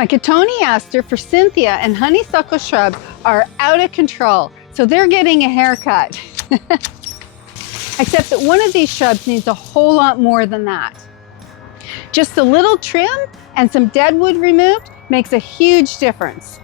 My Cotoneaster, Forsythia, and Honeysuckle shrubs are out of control, so they're getting a haircut. Except that one of these shrubs needs a whole lot more than that. Just a little trim and some dead wood removed makes a huge difference.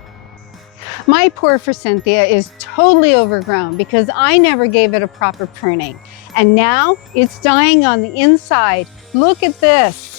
My poor Forsythia is totally overgrown because I never gave it a proper pruning. And now it's dying on the inside. Look at this.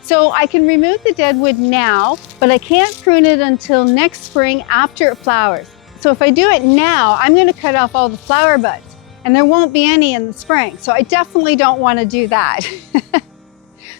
So I can remove the dead wood now, but I can't prune it until next spring after it flowers. So if I do it now, I'm going to cut off all the flower buds and there won't be any in the spring. So I definitely don't want to do that.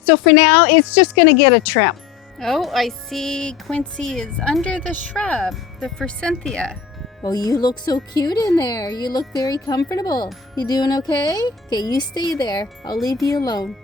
So for now, it's just going to get a trim. Oh, I see Quincy is under the shrub, the Forsythia. Well, you look so cute in there. You look very comfortable. You doing okay? Okay, you stay there. I'll leave you alone.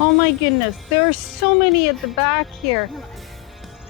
Oh my goodness, there are so many at the back here.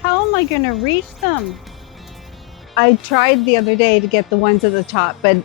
How am I going to reach them? I tried the other day to get the ones at the top, but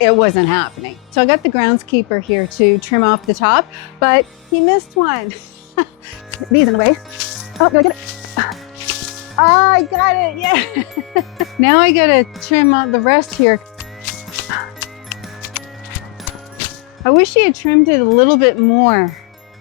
it wasn't happening. So I got the groundskeeper here to trim off the top, but he missed one. These in the way. Oh, did I get it? Oh, I got it, yeah. Now I gotta trim out the rest here. I wish he had trimmed it a little bit more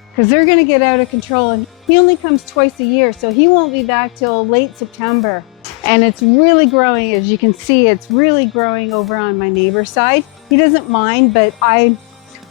because they're gonna get out of control. And he only comes twice a year, so he won't be back till late September. And it's really growing, as you can see, it's really growing over on my neighbor's side. He doesn't mind, but I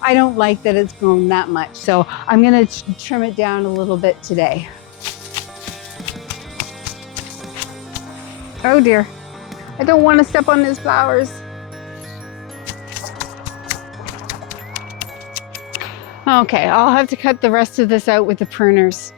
don't like that it's grown that much. So I'm gonna trim it down a little bit today. Oh dear, I don't want to step on his flowers. Okay, I'll have to cut the rest of this out with the pruners.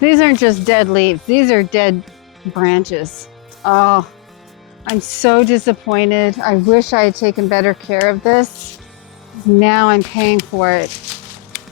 These aren't just dead leaves, these are dead branches. Oh, I'm so disappointed. I wish I had taken better care of this. Now I'm paying for it.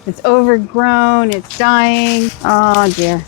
It's overgrown, it's dying. Oh dear.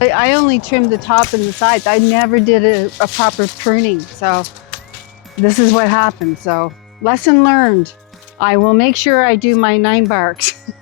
I only trimmed the top and the sides. I never did a proper pruning. So this is what happened. So lesson learned. I will make sure I do my 9 barks.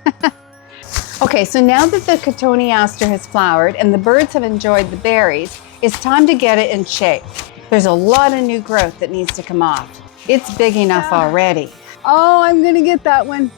Okay, so now that the Cotoneaster has flowered and the birds have enjoyed the berries, it's time to get it in shape. There's a lot of new growth that needs to come off. It's big enough already. Oh, I'm gonna get that one.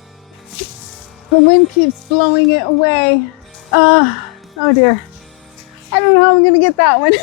The wind keeps blowing it away. Oh dear. I don't know how I'm gonna get that one.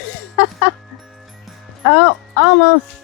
Oh, almost.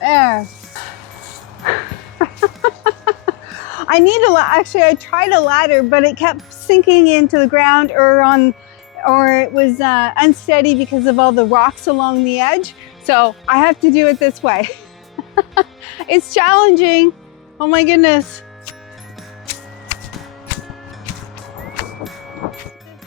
There. I need actually I tried a ladder, but it kept sinking into the ground or it was unsteady because of all the rocks along the edge. So I have to do it this way. It's challenging. Oh my goodness.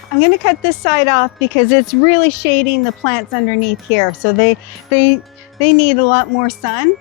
I'm going to cut this side off because it's really shading the plants underneath here. So they need a lot more sun.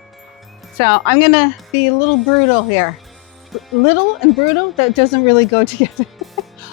So I'm going to be a little brutal here. Little and brutal, that doesn't really go together.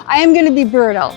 I am going to be brutal.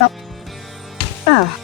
Oh. Ah.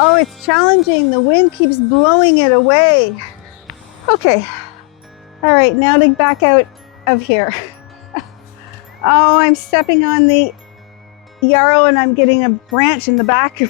Oh, it's challenging. The wind keeps blowing it away. Okay. All right, now to back out of here. Oh, I'm stepping on the yarrow and I'm getting a branch in the back.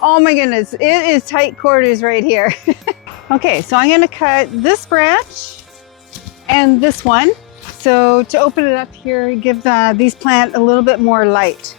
Oh my goodness, it is tight quarters right here. Okay, so I'm gonna cut this branch and this one. So to open it up here, give these plants a little bit more light.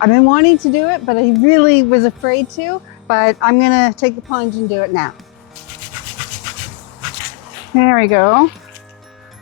I've been wanting to do it, but I really was afraid to, but I'm gonna take the plunge and do it now. There we go.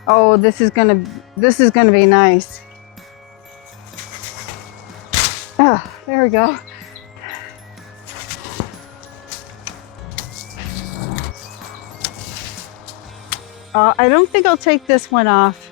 Oh, this is gonna be nice. Oh, there we go. I don't think I'll take this one off.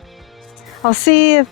I'll see if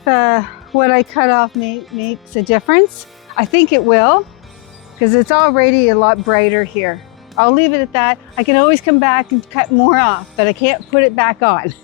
what I cut off makes a difference. I think it will, because it's already a lot brighter here. I'll leave it at that. I can always come back and cut more off, but I can't put it back on.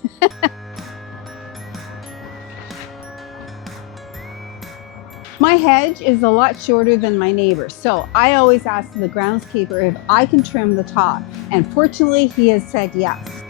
My hedge is a lot shorter than my neighbor's, so I always ask the groundskeeper if I can trim the top, and fortunately he has said yes.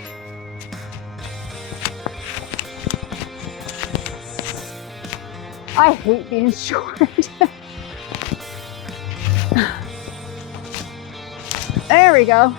I hate being short. There we go.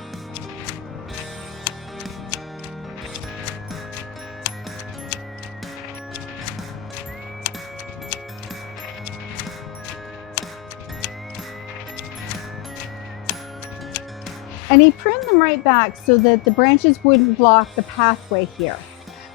And he pruned them right back so that the branches wouldn't block the pathway here.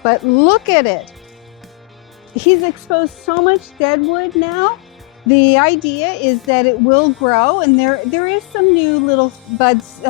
But look at it. He's exposed so much dead wood now. The idea is that it will grow, and there is some new little buds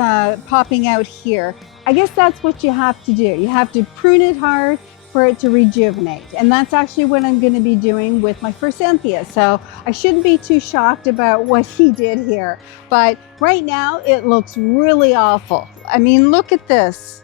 popping out here. I guess that's what you have to do. You have to prune it hard for it to rejuvenate. And that's actually what I'm going to be doing with my Forsythia. So I shouldn't be too shocked about what he did here. But right now it looks really awful. I mean, look at this.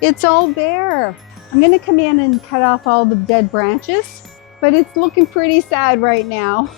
It's all bare. I'm going to come in and cut off all the dead branches, but it's looking pretty sad right now.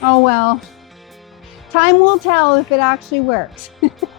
Oh well, time will tell if it actually works.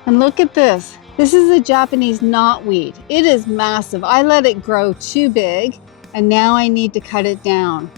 And look at this. This is a Japanese knotweed. It is massive. I let it grow too big, and now I need to cut it down.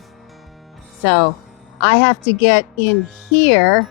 So I have to get in here,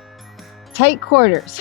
tight quarters.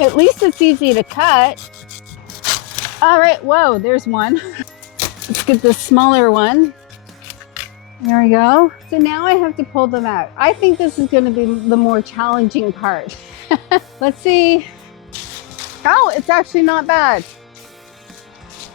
At least it's easy to cut. All right, whoa, there's one. Let's get the smaller one. There we go. So now I have to pull them out. I think this is going to be the more challenging part. Let's see. Oh, it's actually not bad.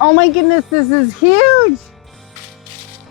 Oh my goodness, this is huge.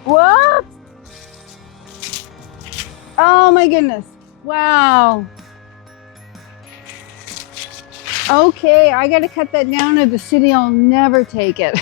What? Oh my goodness. Wow. Okay, I got to cut that down or the city will never take it.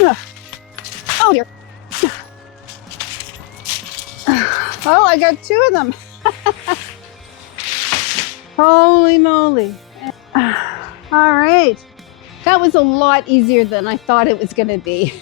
Oh dear. Oh, I got two of them. Holy moly. All right. That was a lot easier than I thought it was going to be.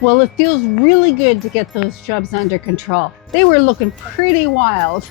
Well, it feels really good to get those shrubs under control. They were looking pretty wild.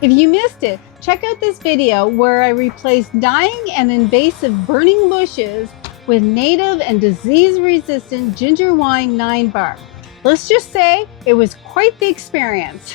If you missed it, check out this video where I replaced dying and invasive burning bushes with native and disease-resistant ginger wine 9 bark. Let's just say it was quite the experience.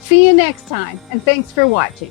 See you next time, and thanks for watching.